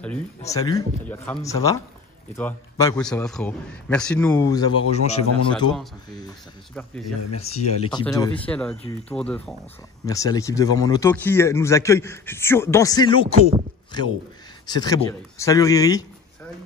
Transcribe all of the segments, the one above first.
Salut. Salut. Salut Akram. Ça va? Et toi? Bah écoute, ça va frérot. Merci de nous avoir rejoints chez Vends Mon Auto. Toi, ça fait super plaisir. Merci à l'équipe officiel du Tour de France. Merci à l'équipe de Vends Mon Auto qui nous accueille dans ses locaux, frérot. C'est très beau. Salut Riri. Salut.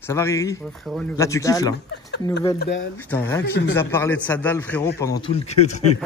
Ça va Riri? Ouais, frérot, là tu kiffes là. Nouvelle dalle. Putain, rien qui nous a parlé de sa dalle frérot pendant tout le truc.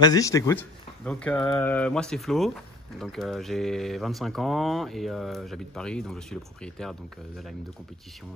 Vas-y, je t'écoute. Donc moi c'est Flo. Donc j'ai 25 ans et j'habite Paris, donc je suis le propriétaire donc, de la M2 compétition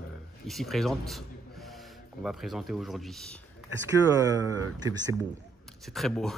ici présente, qu'on va présenter aujourd'hui. Est-ce que c'est beau? C'est très beau.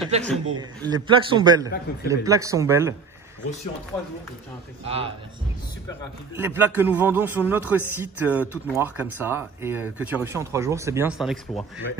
Les plaques sont beaux. Les plaques sont belles. Les plaques sont belles. Reçu en 3 jours, je tiens à préciser. Ah, merci. Super rapide. Les plaques que nous vendons sur notre site, toutes noires comme ça, et que tu as reçues en 3 jours, c'est bien, c'est un exploit. Ouais.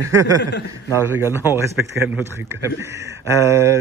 Non, je rigole, non, on respecte quand même nos trucs. Quand même.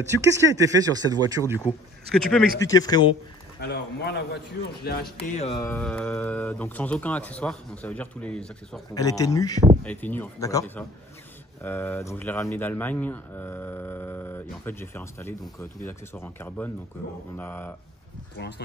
Qu'est-ce qui a été fait sur cette voiture du coup? Est-ce que tu peux m'expliquer, frérot? Alors moi la voiture, je l'ai achetée donc sans aucun accessoire, donc ça veut dire tous les accessoires qu'on Elle était nue? Elle était nue en fait. D'accord. Voilà, donc je l'ai ramenée d'Allemagne et en fait j'ai fait installer donc tous les accessoires en carbone. Donc on a pour l'instant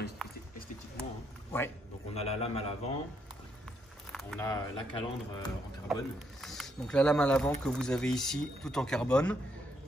esthétiquement, hein. Ouais. Donc on a la lame à l'avant, on a la calandre en carbone. Donc la lame à l'avant que vous avez ici, tout en carbone.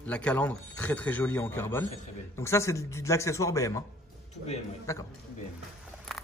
La calandre très très jolie en carbone. Très très belle. Donc ça c'est de l'accessoire BM, hein? Tout BM, ouais. D'accord. Tout BM.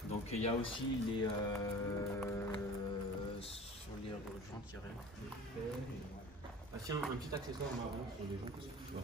Donc il y a aussi les sur les jantes, il y a rien. Ah tiens, un petit accessoire marron pour les gens parce que tu vois.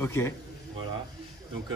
Ok. Voilà. Donc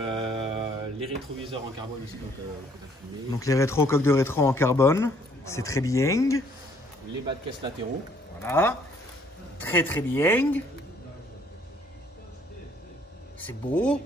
les rétroviseurs en carbone aussi. Donc les rétros, coques de rétro en carbone, c'est très bien. Les bas de caisse latéraux. Voilà. Très très bien. C'est beau.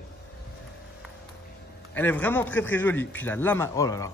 Elle est vraiment très très jolie. Puis la lame, oh là là.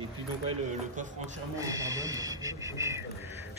Et puis donc ouais, le coffre entièrement en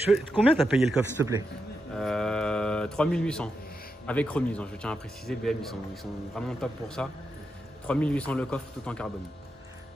carbone. Combien t'as payé le coffre s'il te plaît? 3800. Avec remise, hein, je tiens à préciser, BM ils sont vraiment top pour ça. 3800 le coffre tout en carbone.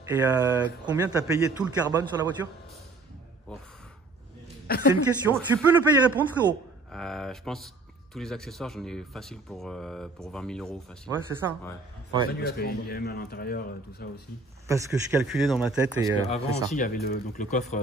Et combien t'as payé tout le carbone sur la voiture? Oh. C'est une question. Tu peux le payer répondre frérot? Je pense tous les accessoires, j'en ai facile pour 20 000 euros facile. Ouais, c'est ça. Ouais. Ouais. Parce qu'il y a même à l'intérieur tout ça aussi. Parce que je calculais dans ma tête. Parce et avant aussi, il y avait le coffre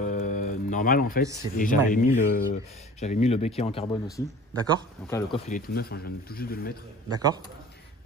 normal en fait. Et magnifique. j'avais mis le béquet en carbone aussi. D'accord. Donc là, le coffre il est tout neuf, hein, je viens tout juste de le mettre. D'accord.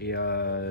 Et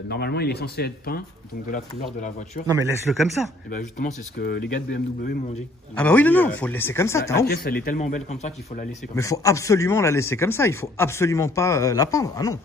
normalement, il est censé être peint, donc de la couleur de la voiture. Non mais laisse-le comme ça. Et bah justement, c'est ce que les gars de BMW m'ont dit. Ah bah oui, non, faut le laisser comme ça, t'es La ouf. pièce, elle est tellement belle comme ça qu'il faut la laisser comme Mais ça. faut absolument la laisser comme ça, il faut absolument pas la peindre. Ah non.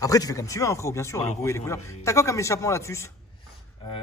Après tu fais comme tu veux, hein, frérot, bien sûr, Non, le goût et les couleurs. franchement, T'as quoi comme échappement là-dessus?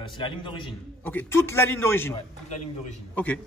C'est la ligne d'origine. Ok, toute la ligne d'origine. Ouais, toute la ligne d'origine. Ok.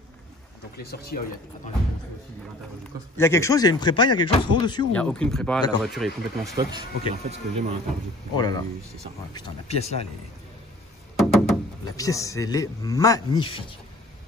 Donc les sorties, attends, je vais vous montrer aussi l'intérieur du coffre. Il y a quelque chose, il y a une prépa, il y a quelque chose frérot dessus ou... Il n'y a aucune prépa, la D'accord. voiture est complètement stock. Ok. Et en fait, ce que j'aime à l'intérieur du coffre, Oh là là. c'est ça. Ouais, putain, la pièce là, elle est... La pièce, elle est magnifique.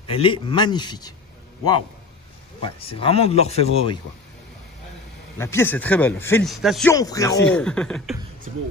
Elle est magnifique. Waouh. Ouais, c'est vraiment de l'orfèvrerie, quoi. La pièce est très belle. Félicitations, frérot. C'est beau.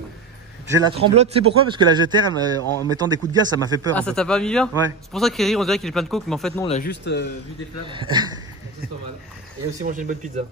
J'ai la tremblote, tu sais pourquoi? Parce que la GTR, en mettant des coups de gaz, ça m'a fait peur. Ah, ça t'a pas mis bien? Ouais. C'est pour ça qu'il rit, on dirait qu'il est plein de coke, mais en fait, non, on a juste vu des flammes. C'est pas mal. Et aussi manger une bonne pizza.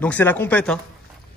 Donc c'est la compète, hein.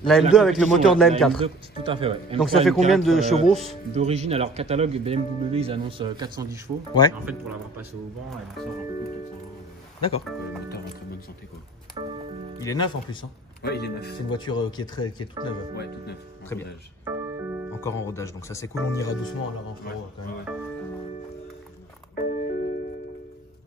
La M2 avec le moteur de la M4. M2, tout à fait, ouais. Donc M3, ça fait combien de M4, chevaux? D'origine, alors catalogue BMW, ils annoncent 410 chevaux. Ouais. Et en fait, pour l'avoir passé au vent, elle en sort un peu plus de 400. D'accord. Le moteur en très bonne santé, quoi. Il est neuf en plus, hein. Ouais, il est neuf. C'est une voiture qui est toute neuve. Ouais, toute neuve. Très bien. Encore en rodage, donc ça c'est cool, on ira doucement à l'avant, Ouais, frérot, quand même. ouais.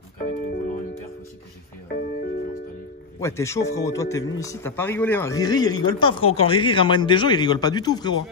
Donc avec le volant et une perf aussi que j'ai fait installer. Ouais, t'es chaud, frérot. Toi, t'es venu ici, t'as pas rigolé. Hein. Riri, il rigole pas, frérot. Quand Riri ramène des gens, il rigole pas du tout, frérot.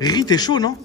Riri, t'es chaud, non?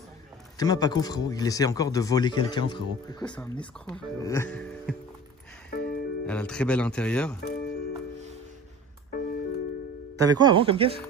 T'es ma Paco, frérot. Il essaie encore de voler quelqu'un, frérot. C'est quoi, c'est un escroc? Elle a le très bel intérieur. T'avais quoi avant comme caisse?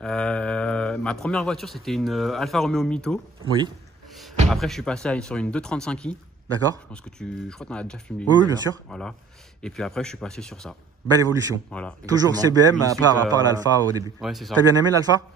Ma première voiture, c'était une Alfa Romeo Mito. Oui. Après, je suis passé sur une 235i. D'accord. Je pense que je crois que tu en as déjà filmé. Oui, oui, bien sûr. Voilà. Et puis après, je suis passé sur ça. Belle évolution. Voilà. Toujours exactement. CBM, Une à suite, part l'Alpha au début. Ouais, c'est ça. T'as bien aimé l'Alpha?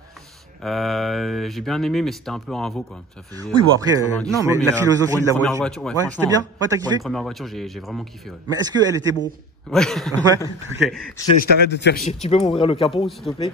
J'ai bien aimé, mais c'était un peu un veau quoi. Ça faisait, Oui, bon après, 90 non, chevaux, mais la philosophie pour de une la première voiture. ouais, Ouais, franchement, c'était bien. Ouais, t'as pour kiffé. une première voiture, j'ai vraiment kiffé. Ouais. Mais est-ce qu'elle était bro? Ouais. Ouais. Ok. Je t'arrête de te faire chier. Tu peux m'ouvrir le capot, s'il te plaît?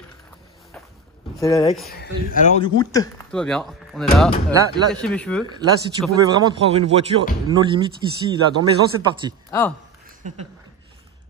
Salut Alex. Salut. Alors du coup, Tout va bien, on est là. Là, j'ai là- caché mes cheveux. là, si tu En pouvais fait- vraiment te prendre une voiture, nos limites ici, là, dans cette partie. Ah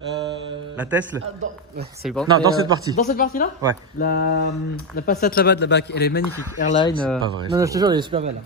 La Tesla. Ouais, salut, pardon. Non, Mais, dans cette partie. Dans cette partie-là Ouais. La Passat là-bas de la BAC, elle est magnifique. Airline. pas vrai, Non, non, je te jure, elle est super belle.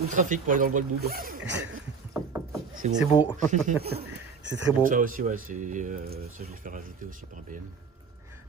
Ou le trafic pour aller dans le bois de boub. C'est beau. C'est beau. C'est très beau. Ça aussi, ouais, ça je l'ai fait rajouter aussi par BM.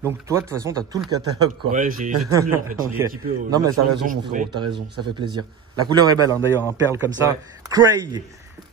Donc toi, de toute façon, t'as tout le catalogue, quoi. Ouais, j'ai tout mis en fait. Ok. Je l'ai équipé au Non mais t'as maximum raison que je mon pouvais. frérot, t'as raison, ça fait plaisir. La couleur est belle hein, d'ailleurs, un perle comme ça. Ouais. Cray,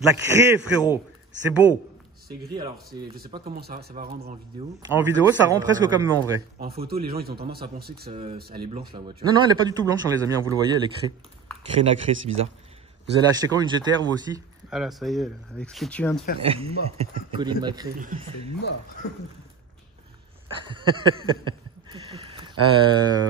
de la craie frérot, c'est beau. C'est gris, alors je sais pas comment ça va rendre en vidéo. En vidéo ça rend presque comme en vrai. En photo, les gens ils ont tendance à penser que elle est blanche la voiture. Non non elle est pas du tout blanche hein, les amis, hein, vous le voyez, elle est craie. Craie nacrée, c'est bizarre. Vous allez acheter quand une GTR vous aussi? Ah là, ça y est, là, avec ce que tu viens de faire, c'est mort. Colline Macré. C'est mort.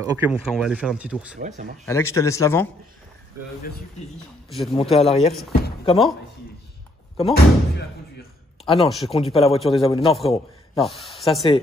Ok mon frère, on va aller faire un petit tour. Ouais, ça marche. Alex, je te laisse l'avant. Bien sûr, Kelly. Je vais te monter à l'arrière. Comment? Comment? Ah non, je conduis pas la voiture des abonnés. Non frérot, non, ça c'est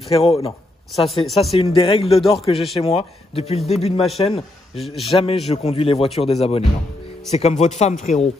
frérot, non. Ça c'est une des règles d'or que j'ai chez moi depuis le début de ma chaîne. Jamais je conduis les voitures des abonnés. Non. C'est comme votre femme frérot.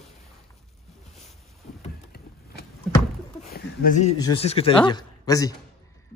Vas-y, je sais ce que tu allais Hein dire. Vas-y.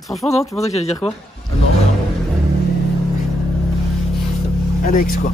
Franchement, non, tu pensais que j'allais dire quoi? Alex quoi.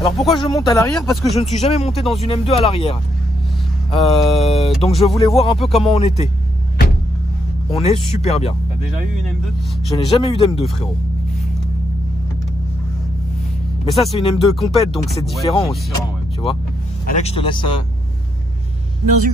Alors pourquoi je monte à l'arrière? Parce que je ne suis jamais monté dans une M2 à l'arrière. Donc je voulais voir un peu comment on était. On est super bien. T'as déjà eu une M2? Je n'ai jamais eu d'M2 frérot. Mais ça c'est une M2 compète donc c'est différent c'est aussi. différent, ouais. Tu vois. Alex, je te laisse. Bien sûr.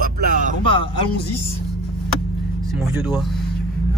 Hop là. Bon bah allons-y. C'est mon vieux doigt.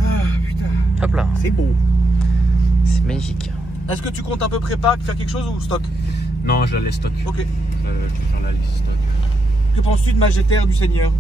Ah putain. Hop là. C'est beau. C'est magnifique. Est-ce que tu comptes un peu prépa, faire quelque chose ou stock? Non, je la laisse stock. Ok. Je vais faire la liste stock. Que penses-tu de ma GTR du Seigneur?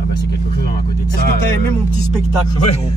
Ah bah c'est quelque chose à côté de Est-ce ça. que t'as aimé mon petit spectacle Ouais. frérot?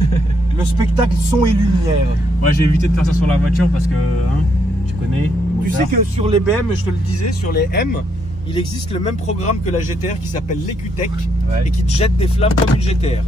Le spectacle son et lumière. Ouais, j'ai évité de faire ça sur la voiture parce que, hein, tu connais. Tu sais que sur les BM, je te le disais, sur les M, il existe le même programme que la GTR qui s'appelle l'EQTech Ouais. et qui te jette des flammes comme une GTR.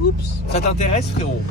Oups. Ça t'intéresse frérot?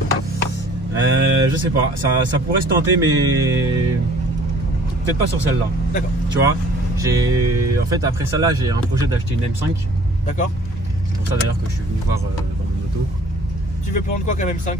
Je sais pas, ça pourrait se tenter, mais peut-être pas sur celle-là. D'accord. Tu vois, en fait après celle-là, j'ai un projet d'acheter une M5. D'accord. C'est pour ça d'ailleurs que je suis venu voir dans mon auto. Tu veux prendre quoi quand même 5?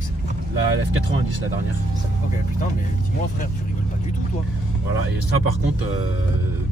La F90, la dernière. Ok putain mais dis-moi frère, tu rigoles pas du tout toi. Voilà, et ça par contre,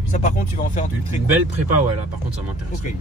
Ça par contre tu vas en faire un truc très une cool. belle prépa, ouais, là par contre ça m'intéresse. Ok.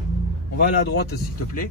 On va aller à droite s'il te plaît.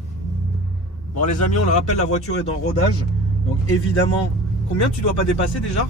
Bon les amis, on le rappelle, la voiture est dans le rodage. Donc évidemment, combien tu dois pas dépasser déjà?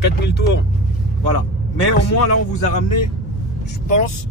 4000 tours. Voilà. Mais au moins là on vous a ramené, je pense,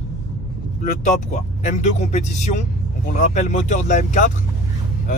le top quoi. M2 compétition. Donc on le rappelle, moteur de la M4.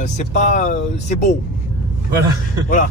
C'est pas, c'est beau. Voilà. Voilà.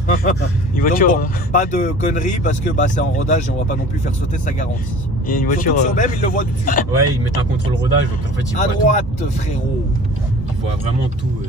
Une voiture. Donc, bon, pas de conneries parce que bah, c'est en rodage et on va pas non plus faire sauter sa garantie. Il y a une voiture. Surtout que sur BM, il le voit tout de suite. Ouais, ils mettent un contrôle rodage, donc en fait ils À voient droite frérot. tout. Ils voient vraiment tout.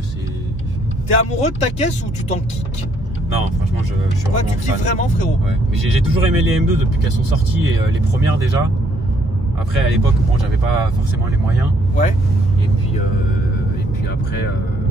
T'es amoureux de ta caisse ou tu t'en kicks? Non, franchement, je suis Ouais, vraiment tu kiffes fan. vraiment frérot. Ouais, mais j'ai toujours aimé les M2 depuis qu'elles sont sorties et les premières déjà. Après, à l'époque, bon, j'avais pas forcément les moyens. Ouais. Et puis après,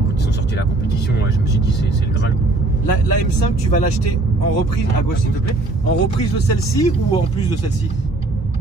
quand ils sont sortis la compétition, ouais, je me suis dit c'est le Graal. La M5, tu vas l'acheter en reprise, à gauche s'il te plaît. En reprise de celle-ci ou en plus de celle-ci?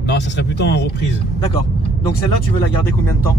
Non, ça serait plutôt en reprise. D'accord. Donc celle-là, tu veux la garder combien de temps?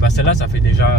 Bah celle-là, ça fait déjà,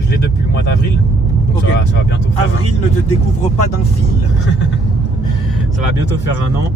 je l'ai depuis le mois d'avril. Donc Ok. ça va bientôt faire. Avril ne te découvre pas d'un fil. Ça va bientôt faire 1 an.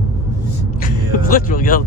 Et, Pourquoi tu me regardes?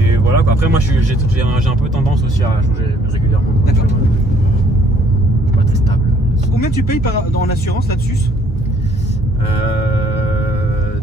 et voilà quoi. Après, moi, j'ai un peu tendance aussi à changer régulièrement. de voiture. D'accord. Je suis pas très stable. Combien tu payes en assurance là-dessus?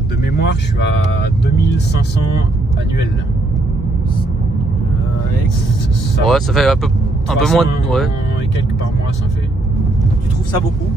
De mémoire, je suis à 2500 annuels. Ça- Ouais, ça fait un peu moins de. Ouais. et quelques par mois, ça fait. Tu trouves ça beaucoup?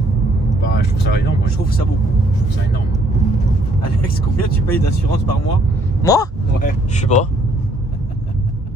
Bah, je trouve ça énorme. Moi, Je trouve ça beaucoup. je trouve ça énorme. Alex, combien tu payes d'assurance par mois? Moi? Ouais. Je sais pas.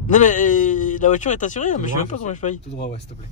Non mais la voiture est assurée, mais je sais même pas combien je paye. Tout droit, ouais, s'il te plaît.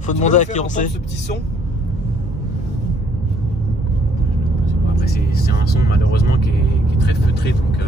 Faut Tu demander peux à me qui faire on sait. entendre ce petit son? c'est un son malheureusement qui est très feutré, donc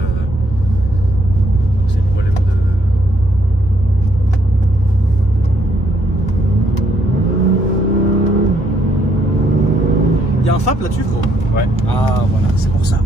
c'est le problème de... Il y a un FAP là-dessus, frérot? Ouais. Ah, voilà, c'est pour ça.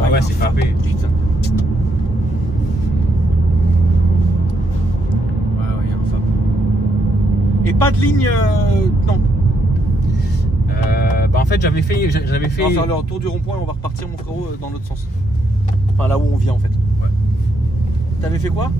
Ah ouais, c'est frappé, putain. Ouais, il y a un FAP. Et pas de ligne, non. Bah en fait, j'avais fait... On va faire le tour du rond-point et on va repartir, mon frérot, dans l'autre sens. Enfin, là où on vient, en fait. Ouais. T'avais fait quoi?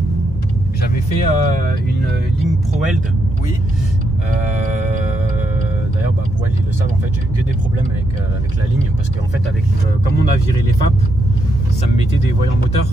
J'avais fait une ligne ProWeld. Oui. D'ailleurs, bah, pour elle, ils le savent, en fait, j'ai eu que des problèmes avec la ligne parce qu'en fait, comme on a viré les FAP, ça me mettait des voyants moteurs.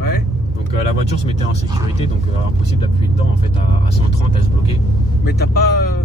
Ouais. Donc la voiture se mettait en sécurité, donc impossible d'appuyer dedans. En fait, à 130, elle se bloquait. Mais t'as pas.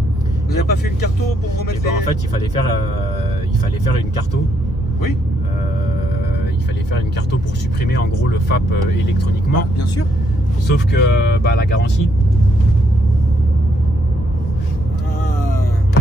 Vous avez pas fait une carto pour remettre Et bah, en fait, il fallait faire une carto. Oui. Il fallait faire une carto pour supprimer en gros le FAP électroniquement. Bien sûr. Sauf que bah, la garantie.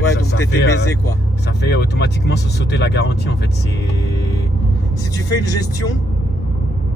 Ouais, ça, donc ça t'étais fait, baisé, quoi. Ça fait automatiquement sauter la garantie, en fait. Si tu fais une gestion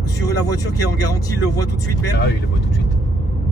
sur la voiture qui est en garantie, il le voit tout de suite, BM? Ah, il le voit tout de suite.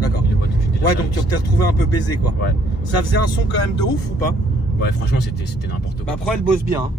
D'accord. Il le voit tout de suite. Ouais, donc tu t'es retrouvé un peu baisé, quoi. Ouais. Ça faisait un son quand même de ouf ou pas? Ouais, franchement, c'était n'importe quoi. Bah, Proel bosse bien. Hein.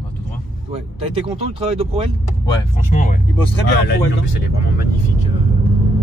On va tout droit. Ouais. T'as été content du travail de Proel? Ouais, franchement, ouais. Il bosse très bien, la Proel. ligne, en plus, elle est vraiment magnifique.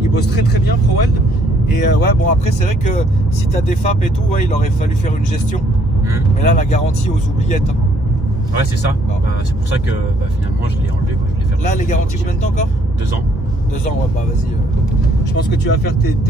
Il bosse très bien, Proel. Et ouais, bon, après, c'est vrai que si t'as des FAP et tout, ouais, il aurait fallu faire une gestion. Mais là, la garantie aux oubliettes. Hein. Ouais, c'est ça. Bon. Bah, c'est pour ça que finalement, je l'ai enlevé. Quoi. Je l'ai fait. Là, les garanties, combien de temps encore? 2 ans. 2 ans, ouais, bah vas-y. Je pense que tu vas faire tes trucs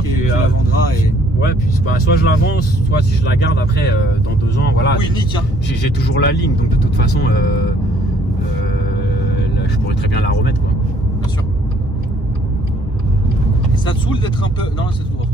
puis, et tu la vendras. Et... Ouais, puis bah, soit je la vends, soit si je la garde après, dans 2 ans, voilà. Oui, nique, hein. J'ai toujours la ligne, donc de toute façon, là, je pourrais très bien la remettre, quoi. Bien sûr. Et ça te saoule d'être un peu. Non, c'est tout, ouais.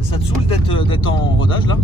Ça te saoule d'être en rodage là?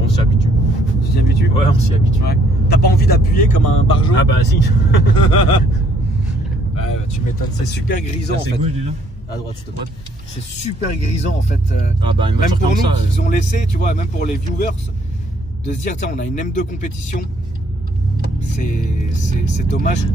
On s'y habitue. Tu t'y habitues? Ouais, on s'y habitue. Ouais. T'as pas envie d'appuyer comme un barjot? Ah bah si. Ouais, bah, tu m'étonnes. C'est super grisant en fait. C'est gauche déjà. À droite, s'il te plaît. C'est super grisant en fait. Ah bah, une même voiture pour comme nous ça, qui ont laissé, tu vois, même pour les viewers, de se dire, tiens, on a une M2 compétition. C'est dommage.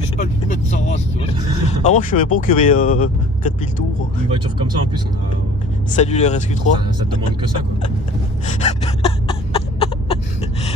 Je pas le mettre sans race, tu vois. Ah, moi je savais pas qu'il y avait 4000 tours. Une voiture comme ça en plus, Salut les RSQ3. ça te demande que ça, quoi.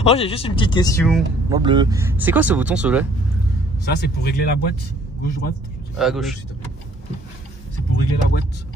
Moi j'ai juste une petite question. Moi bleu. C'est quoi ce bouton celui-là? Ça, c'est pour régler la boîte. Gauche-droite. À gauche. C'est pour régler la boîte.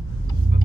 Hop.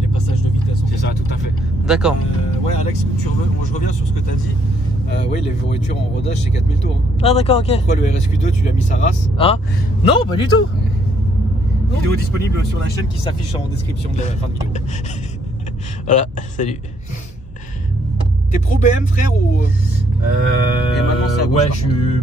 Les passages de vitesse. C'est ça, tout à fait. D'accord. Ouais, Alex, moi je reviens sur ce que tu as dit. Oui, les voitures en rodage, c'est 4000 tours. Hein. Ah d'accord, ok. Pourquoi le RSQ2, tu lui as mis sa race? Hein? Non, pas du tout. Vidéo disponible sur la chaîne qui s'affiche en description de la fin de vidéo. Voilà, salut. T'es pro BM, frère, ou Et maintenant, c'est à gauche, ouais, par je suis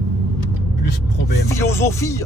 plus pro BM. philosophie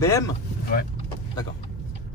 BM? Ouais. D'accord.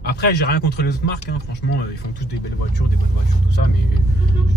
Après, j'ai rien contre les autres marques, hein. Franchement, ils font tous des belles voitures, des bonnes voitures, tout ça, mais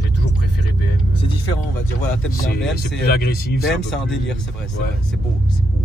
j'ai toujours préféré BM. C'est différent, on va dire. Voilà, t'aimes bien BM. C'est plus agressif. BM, peu c'est un plus- délire, c'est vrai. Ouais. C'est beau, c'est beau.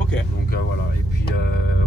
Ok. Donc voilà. Et puis,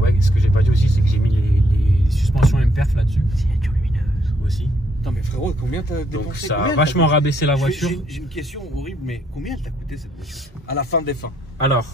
ouais, ce que j'ai pas dit aussi, c'est que j'ai mis les suspensions M-Perf là-dessus. Signature lumineuse. Aussi. Attends, mais frérot, combien t'as Donc dépensé? ça Combien a elle t'a vachement coûté? rabaissé la voiture. J'ai une question horrible, mais combien elle t'a coûté cette voiture? À la fin des fins. Alors,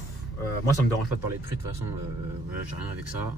moi ça me dérange pas de parler de prix, de toute façon, j'ai rien avec ça.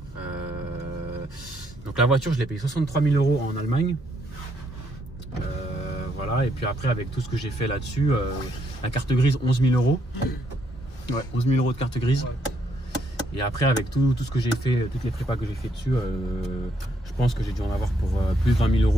Donc la voiture, je l'ai payé 63 000 € en Allemagne. Voilà, et puis après, avec tout ce que j'ai fait là-dessus, la carte grise, 11 000 €. Ouais, 11 000 € de carte grise. Ouais. Et après, avec tout ce que j'ai fait, toutes les prépas que j'ai fait dessus, je pense que j'ai dû en avoir pour plus de 20 000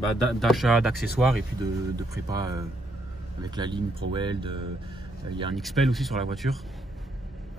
€ d'achat, d'accessoires et puis de prépa avec la ligne ProWeld. Il y a un XPEL aussi sur la voiture.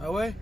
Ah ouais?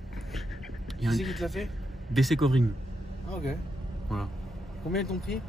Il y a Qui un c'est qui te l'a fait? DC Covering. Ah ok. Voilà. Combien est ton prix?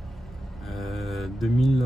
2000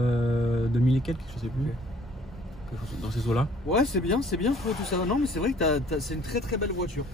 et quelques, je sais plus. Ok. Quelque chose dans ces eaux-là. Ouais, c'est bien frérot, tout ça. Non, mais c'est vrai que c'est une très très belle voiture.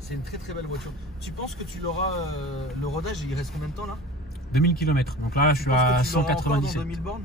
C'est une très très belle voiture. Tu penses que tu l'auras, le rodage, il reste combien de temps là? 2000 km. Donc là, je suis à 197. 2000 bornes?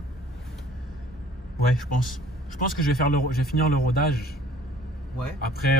Ouais, je pense. Je pense que je vais finir le rodage. Ouais. Après,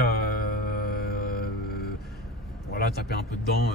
voilà, taper un peu dedans.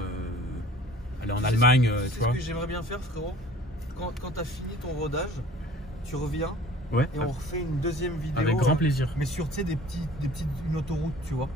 Aller en Allemagne, C'est tu ce vois. que j'aimerais bien faire, frérot. Quand tu as fini ton rodage, tu reviens Ouais. Et on refait une deuxième vidéo. Avec grand plaisir. Mais sur, tu sais, une autoroute, tu vois.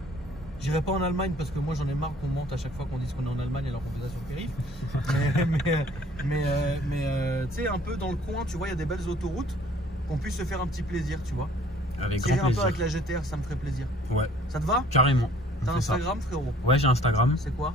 J'irai pas en Allemagne parce que moi j'en ai marre qu'on monte à chaque fois qu'on dise qu'on est en Allemagne alors qu'on fait ça sur le périph. mais tu sais, un peu dans le coin, tu vois, il y a des belles autoroutes, qu'on puisse se faire un petit plaisir, tu vois. Avec Tirer grand un peu plaisir. avec la GTR, ça me ferait plaisir. Ouais, Ça te va? carrément. On T'as fait ça. Instagram, frérot? Ouais, j'ai Instagram. C'est quoi?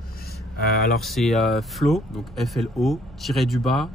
Alors c'est Flo, donc FLO, tiré du bas,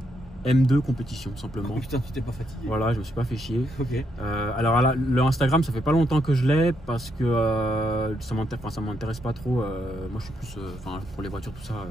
M2 compétition simplement. Oh, putain, tu t'es pas fatigué. Voilà, je me suis pas fait chier. Ok. Alors là, le Instagram, ça fait pas longtemps que je l'ai parce que ça m'intéresse pas trop. Moi, je suis plus, pour les voitures, tout ça.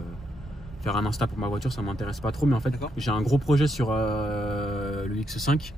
Faire un Insta pour ma voiture, ça m'intéresse pas trop. Mais en fait, D'accord. j'ai un gros projet sur le X5,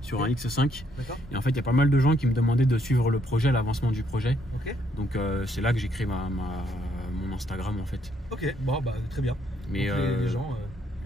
sur Ok. un X5. D'accord. Et en fait, il y a pas mal de gens qui me demandaient de suivre le projet, l'avancement du projet. Ok. Donc c'est là que j'ai créé mon Instagram en fait. Ok. Bon, bah très bien. Mais Donc, les gens.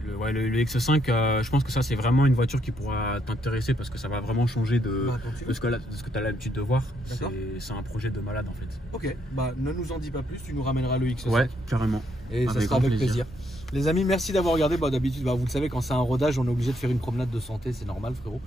le X5, je pense que ça c'est vraiment une voiture qui pourra t'intéresser parce que ça va vraiment changer de Bah, quand tu veux. ce que tu as l'habitude de voir. D'accord. C'est un projet de malade en fait. Ok. Bah ne nous en dis pas plus. Tu nous ramèneras le X5. Ouais, carrément. Et ça Avec sera grand avec plaisir. plaisir. Les amis, merci d'avoir regardé. Bah, d'habitude, vous le savez, quand c'est un rodage, on est obligé de faire une promenade de santé, c'est normal, frérot.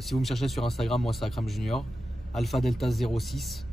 Si vous me cherchez sur Instagram, moi c'est Akram Junior, Alpha Delta 06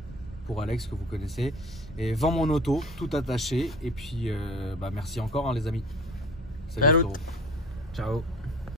pour Alex que vous connaissez. Et vends mon auto, tout attaché. Et puis, merci encore, hein, les amis. Salut, Salut. frérot. Ciao.